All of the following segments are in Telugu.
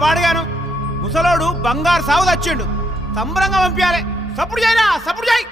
పాడుగాను ముసలోడు బంగారు సాగు తెచ్చిండు సంబరంగా పంపించాలి సప్పుడు చేయరా సప్పుడు చేయి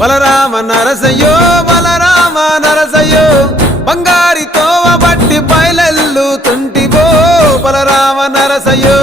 బలరామ నరసయ్యో బలరామ నరసయ్యో బంగారి తోవ బట్టి బయలెల్లుతుంటివో బలరామ నరసయ్యో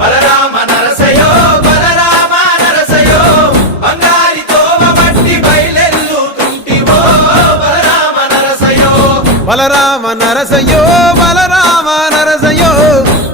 బలరామ నరసయ్యో బలరామ నరసయ్యో బంగారి తోవ బట్టి బయలెల్లుతుంటివో బలరామ నరసయ్యో బలరామ నరసయ్యో బలరామ నరసయ్యో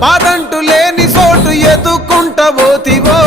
పాదంటు లేని చోటు ఎదుకుంటబోతివో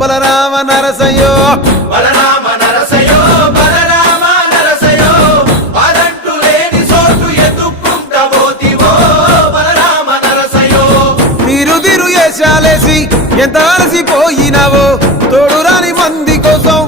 బలరామ నరసయ్యో బలరామ నరసయ్యో బలరామ నరసయ్యో పాదంటు లేని చోటు ఎదుక్కుంటబోతివో బలరామ నరసయ్యో తిరు తిరు వేషాలేసి ఎంత అలసిపోయినావో